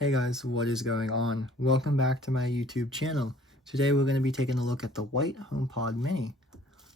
Hey guys, what is going on? Welcome back to my YouTube channel. Today we're going to be taking a look at the white HomePod mini.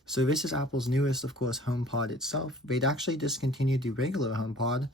So this is Apple's newest, of course, HomePod itself. They'd actually discontinued the regular HomePod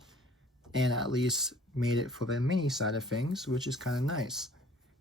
and at least made it for the mini side of things, which is kind of nice.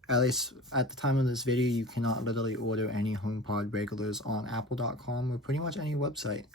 At least at the time of this video, you cannot literally order any HomePod regulars on apple.com or pretty much any website.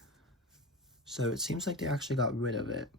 So it seems like they actually got rid of it.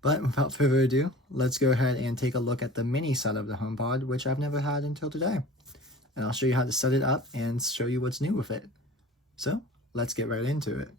But without further ado, let's go ahead and take a look at the mini set of the HomePod, which I've never had until today. And I'll show you how to set it up and show you what's new with it. So let's get right into it.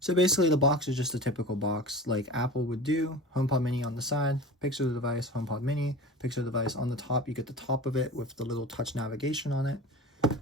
So basically the box is just a typical box like Apple would do. HomePod mini on the side, picture of the device, HomePod mini, picture of the device on the top. You get the top of it with the little touch navigation on it.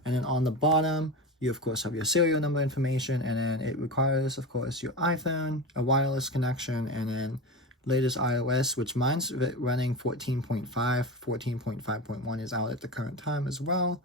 And then on the bottom, you of course have your serial number information, and then it requires of course your iPhone, a wireless connection, and then latest iOS, which mine's running 14.5. 14.5.1 is out at the current time as well,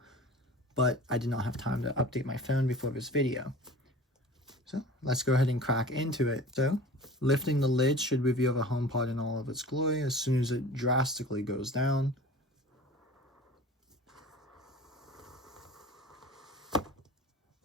but I did not have time to update my phone before this video. So let's go ahead and crack into it. So lifting the lid should reveal the HomePod in all of its glory as soon as it drastically goes down.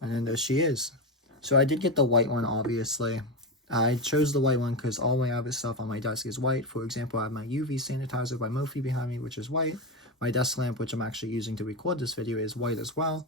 And then there she is. So I did get the white one, obviously. I chose the white one because all my other stuff on my desk is white. For example, I have my UV sanitizer by iMovie behind me, which is white. My desk lamp, which I'm actually using to record this video, is white as well.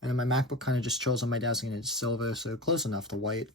And then my MacBook kind of just chills on my desk and it's silver, so close enough to white.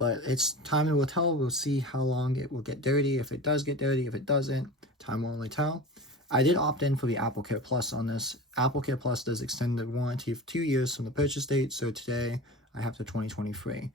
But it's time will tell. We'll see how long it will get dirty. If it does get dirty, if it doesn't, time will only tell. I did opt in for the Apple Care Plus on this. Apple Care Plus does extend the warranty of 2 years from the purchase date, so today I have to 2023.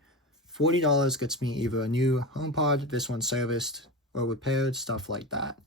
$40 gets me either a new HomePod, this one serviced or repaired, stuff like that.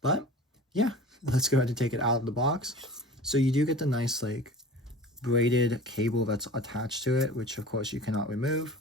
But yeah, let's go ahead and take it out of the box. So you do get the nice like braided cable that's attached to it, which of course you cannot remove.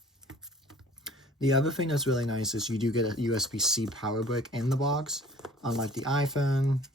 The other thing that's really nice is you do get a USB-C power brick in the box, unlike the iPhone,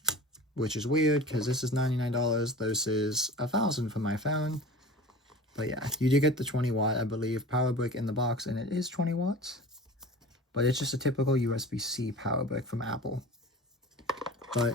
which is weird because this is $99, this is $1,000 for my phone. But yeah, you do get the 20 watt, I believe, power brick in the box, and it is 20 watts. But it's just a typical USB-C power brick from Apple. But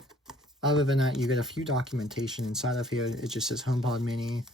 other than that, you get a few documentation inside of here. It just says HomePod mini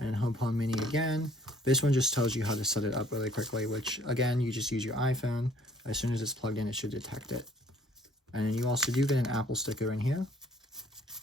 and HomePod mini again. This one just tells you how to set it up really quickly, which again, you just use your iPhone. As soon as it's plugged in, it should detect it. And then you also do get an Apple sticker in here.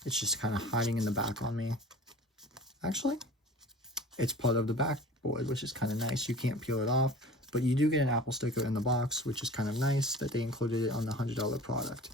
It's just kind of hiding in the back on me. Actually, it's part of the backboard, which is kind of nice. You can't peel it off, but you do get an Apple sticker in the box, which is kind of nice that they included it on the $100 product.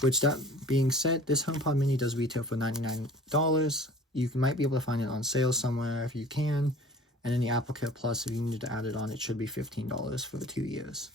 Which, that being said, this HomePod mini does retail for $99. You might be able to find it on sale somewhere if you can. And in the Apple Care Plus, if you need to add it on, it should be $15 for the 2 years.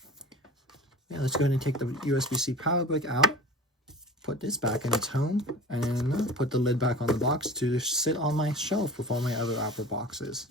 Yeah, let's go ahead and take the USB-C power brick out. Put this back in its home. And then put the lid back on the box to sit on my shelf with all my other Apple boxes.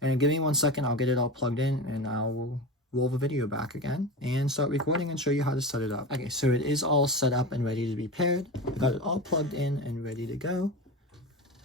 And give me 1 second, I'll get it all plugged in and I'll roll the video back again and start recording and show you how to set it up. Okay, so it is all set up and ready to be paired. Got it all plugged in and ready to go.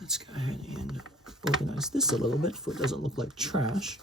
Let's go ahead and organize this a little bit so it doesn't look like trash.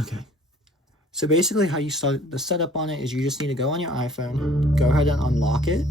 Okay. So basically how you start the setup on it is you just need to go on your iPhone, go ahead and unlock it,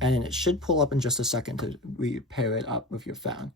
and then it should pull up in just a second to pair it up with your phone.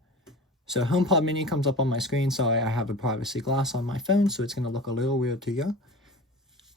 So HomePod mini comes up on my screen. Sorry, I have a privacy glass on my phone, so it's going to look a little weird to you.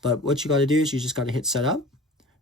But what you got to do is you just got to hit setup.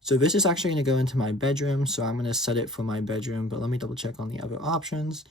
So this is actually going to go into my bedroom, so I'm going to set it for my bedroom, but let me double check on the other options.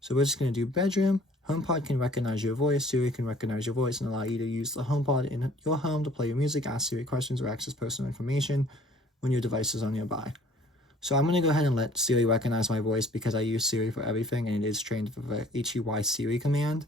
So we're just going to do bedroom. HomePod can recognize your voice, Siri can recognize your voice and allow you to use the HomePod in your home to play your music, ask Siri questions, or access personal information when your device is on nearby. So I'm going to go ahead and let Siri recognize my voice because I use Siri for everything and it is trained for the HEY Siri command.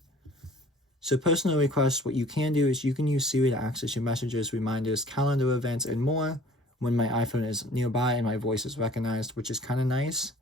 So personal requests, what you can do is you can use Siri to access your messages, reminders, calendar events, and more when my iPhone is nearby and my voice is recognized, which is kind of nice.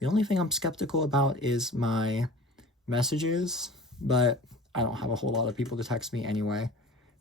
The only thing I'm skeptical about is my messages, but I don't have a whole lot of people to text me anyway.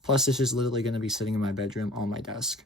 Plus, this is literally going to be sitting in my bedroom on my desk.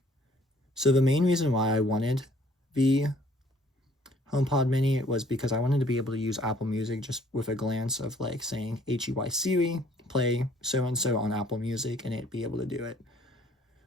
So the main reason why I wanted the HomePod mini was because I wanted to be able to use Apple Music just with a glance of like saying HEY Siri, play so-and-so on Apple Music, and it'd be able to do it.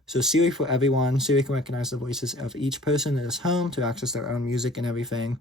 So Siri for everyone. Siri can recognize the voices of each person in his home to access their own music and everything.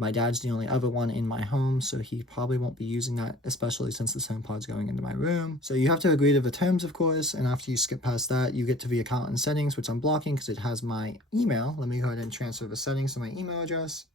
My dad's the only other one in my home, so he probably won't be using that, especially since this HomePod's going into my room. So you have to agree to the terms, of course, and after you skip past that, you get to the account and settings, which I'm blocking because it has my email. Let me go ahead and transfer the settings to my email address.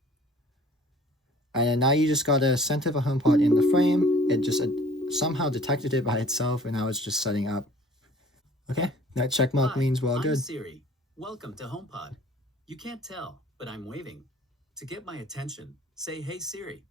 And then now you just gotta center the HomePod in the frame. It just somehow detected it by itself, and now it's just setting up. Okay, that check mark means we're all good. I'm Siri. Welcome to HomePod. You can't tell, but I'm waving. To get my attention, say, "Hey Siri."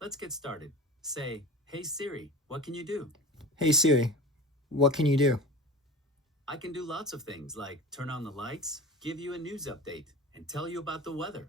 Let's get started. Say, "Hey Siri, what can you do?" Hey Siri, what can you do? I can do lots of things like turn on the lights, give you a news update, and tell you about the weather.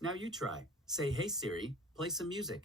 Now you try. Say, "Hey Siri, play some music."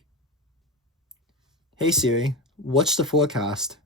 Hey Siri, what's the forecast?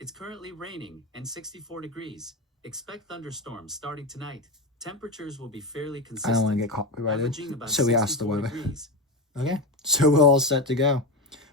It's currently raining and 64 degrees. Expect thunderstorms starting tonight. Temperatures will be fairly I consistent. don't want to get copyrighted, averaging about so we asked the 64 weather. degrees. Okay, so we're all set to go.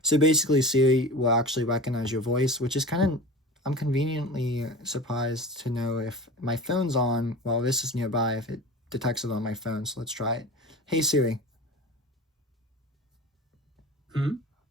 So basically Siri will actually recognize your voice, which is kind of, I'm conveniently surprised to know if my phone's on while this is nearby, if it detects it on my phone. So let's try it. Hey Siri.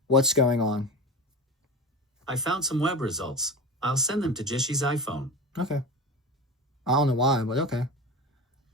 What's going on? I found some web results. I'll send them to Jishy's iPhone. Okay. I don't know why, but okay.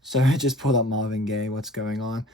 So I just pulled up Marvin Gaye, what's going on.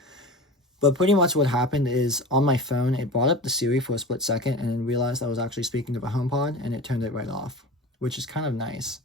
But pretty much what happened is on my phone, it brought up the Siri for a split second and then realized I was actually speaking to the HomePod and it turned it right off, which is kind of nice.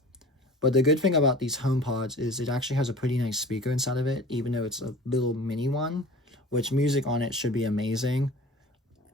But the good thing about these HomePods is it actually has a pretty nice speaker inside of it, even though it's a little mini one, which music on it should be amazing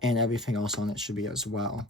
and everything else on it should be as well.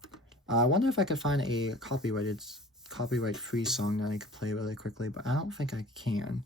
I wonder if I could find a copyright-free song that I could play really quickly, but I don't think I can.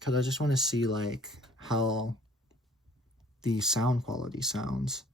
Because I just want to see, like, how the sound quality sounds.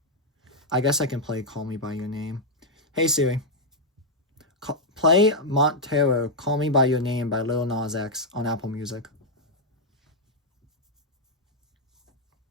I guess I can play Call Me By Your Name. Hey Siri, play Montero, Call Me By Your Name by Lil Nas X on Apple Music.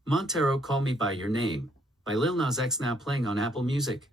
Montero, Call Me By Your Name by Lil Nas X now playing on Apple Music.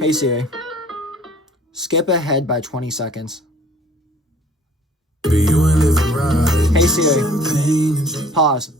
Hey Siri, skip ahead by 20 seconds. Hey Siri, pause.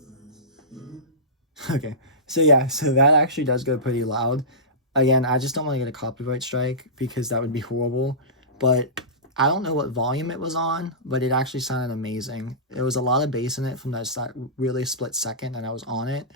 Okay, so yeah, so that actually does go pretty loud. Again, I just don't want to get a copyright strike because that would be horrible. But I don't know what volume it was on, but it actually sounded amazing. There was a lot of bass in it from that really split second that I was on it.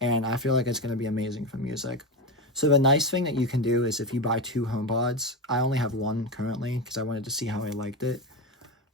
And I feel like it's going to be amazing for music. So the nice thing that you can do is if you buy 2 HomePods, I only have one currently because I wanted to see how I liked it.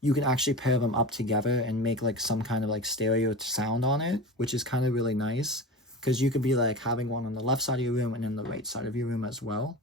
You can actually pair them up together and make like some kind of like stereo sound on it, which is kind of really nice because you could be like having one on the left side of your room and then the right side of your room as well.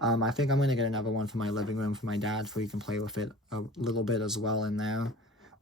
I think I'm going to get another one for my living room for my dad so he can play with it a little bit as well in there.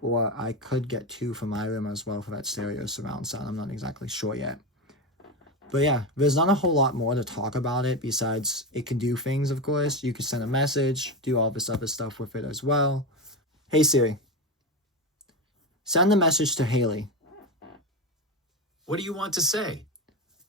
Or I could get 2 for my room as well for that stereo surround sound. I'm not exactly sure yet. But yeah, there's not a whole lot more to talk about it besides it can do things, of course. You can send a message, do all this other stuff with it as well. Hey Siri, send the message to Haley. What do you want to say?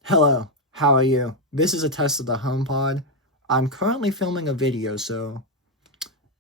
Hello, how are you? This is a test of the HomePod. I'm currently filming a video, so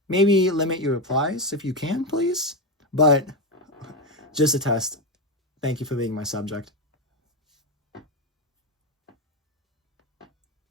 maybe limit your replies if you can, please. But just a test. Thank you for being my subject.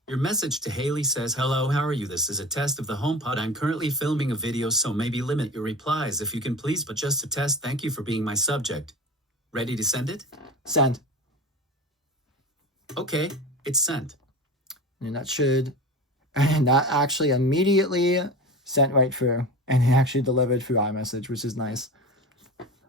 Your message to Haley says, "Hello, how are you? This is a test of the HomePod. I'm currently filming a video, so maybe limit your replies if you can, please, but just a test. Thank you for being my subject." Ready to send it? Send. Okay, it's sent. And that actually immediately sent right through. And it actually delivered through iMessage, which is nice.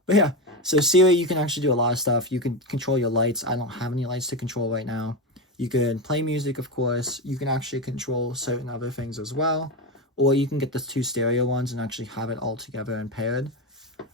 But yeah, so Siri, you can actually do a lot of stuff. You can control your lights. I don't have any lights to control right now. You can play music, of course. You can actually control certain other things as well. Or you can get the 2 stereo ones and actually have it all together and paired.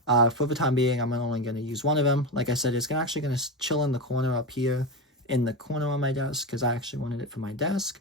For the time being, I'm only going to use one of them. Like I said, it's actually going to chill in the corner up here in the corner on my desk because I actually wanted it for my desk.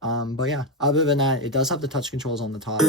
But yeah, other than that, it does have the touch controls on the top.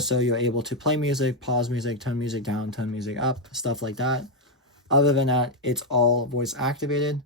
So you're able to play music, pause music, turn music down, turn music up, stuff like that. Other than that, it's all voice activated.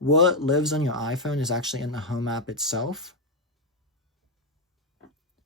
What lives on your iPhone is actually in the Home app itself.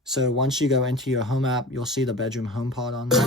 So once you go into your home app, you'll see the bedroom HomePod on there,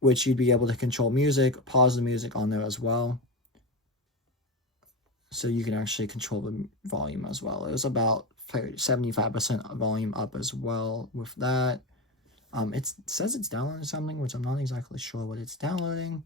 which you'd be able to control music, pause the music on there as well. So you can actually control the volume as well. It was about 75% volume up as well with that. It says it's downloading something, which I'm not exactly sure what it's downloading.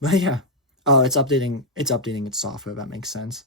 But yeah. Oh, it's updating its software, that makes sense.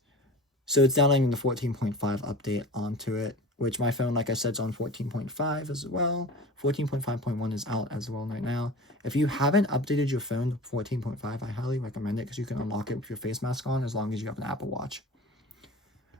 So it's downloading the 14.5 update onto it, which my phone, like I said, is on 14.5 as well. 14.5.1 is out as well right now. If you haven't updated your phone to 14.5, I highly recommend it because you can unlock it with your face mask on as long as you have an Apple Watch.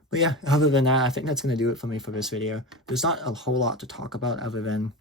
But yeah, other than that, I think that's going to do it for me for this video. There's not a whole lot to talk about other than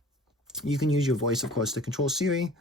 you can use your voice, of course, to control Siri.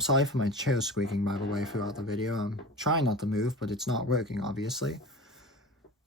Sorry for my chair squeaking, by the way, throughout the video. I'm trying not to move, but it's not working, obviously.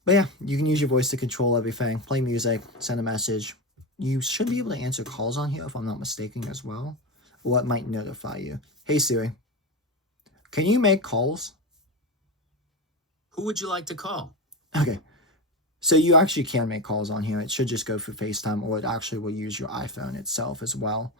But yeah, you can use your voice to control everything, play music, send a message. You should be able to answer calls on here, if I'm not mistaken, as well. Or it might notify you. Hey Siri, can you make calls? Who would you like to call? Okay, so you actually can make calls on here. It should just go through FaceTime, or it actually will use your iPhone itself as well.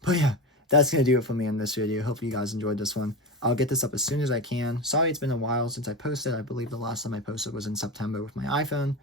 But yeah, that's going to do it for me in this video. Hope you guys enjoyed this one. I'll get this up as soon as I can. Sorry it's been a while since I posted. I believe the last time I posted was in September with my iPhone,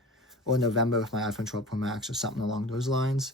or November with my iPhone 12 Pro Max, or something along those lines.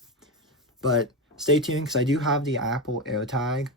But stay tuned, because I do have the Apple AirTag.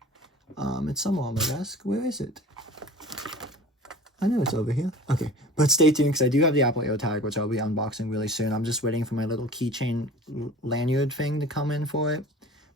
It's somewhere on my desk. Where is it? I know it's over here. Okay, but stay tuned, because I do have the Apple AirTag, which I'll be unboxing really soon. I'm just waiting for my little keychain lanyard thing to come in for it.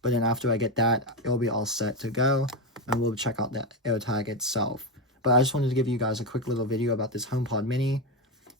But then after I get that, it'll be all set to go, and we'll check out the AirTag itself. But I just wanted to give you guys a quick little video about this HomePod Mini,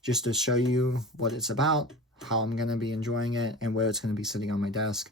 just to show you what it's about, how I'm going to be enjoying it, and where it's going to be sitting on my desk.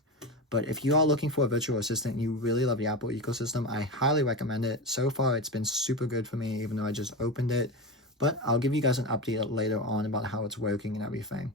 But if you are looking for a virtual assistant and you really love the Apple ecosystem, I highly recommend it. So far, it's been super good for me, even though I just opened it. But I'll give you guys an update later on about how it's working and everything.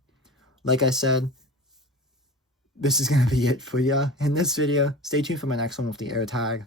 Like I said, this is going to be it for you in this video. Stay tuned for my next one with the AirTag,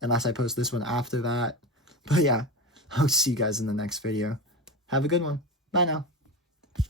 unless I post this one after that. But yeah, I'll see you guys in the next video. Have a good one. Bye now.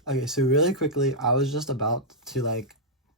Okay, so really quickly, I was just about to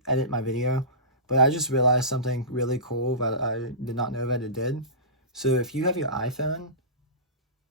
edit my video, but I just realized something really cool that I did not know that it did. So if you have your iPhone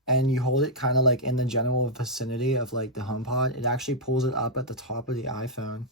and you hold it kind of in the general vicinity of the HomePod, it actually pulls it up at the top of the iPhone.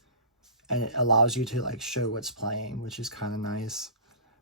And it allows you to show what's playing, which is kind of nice.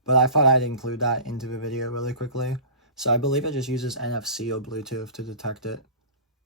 But I thought I'd include that into the video really quickly. So I believe it just uses NFC or Bluetooth to detect it.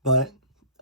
But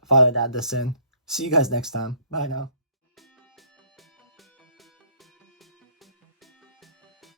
I thought I'd add this in. See you guys next time. Bye now.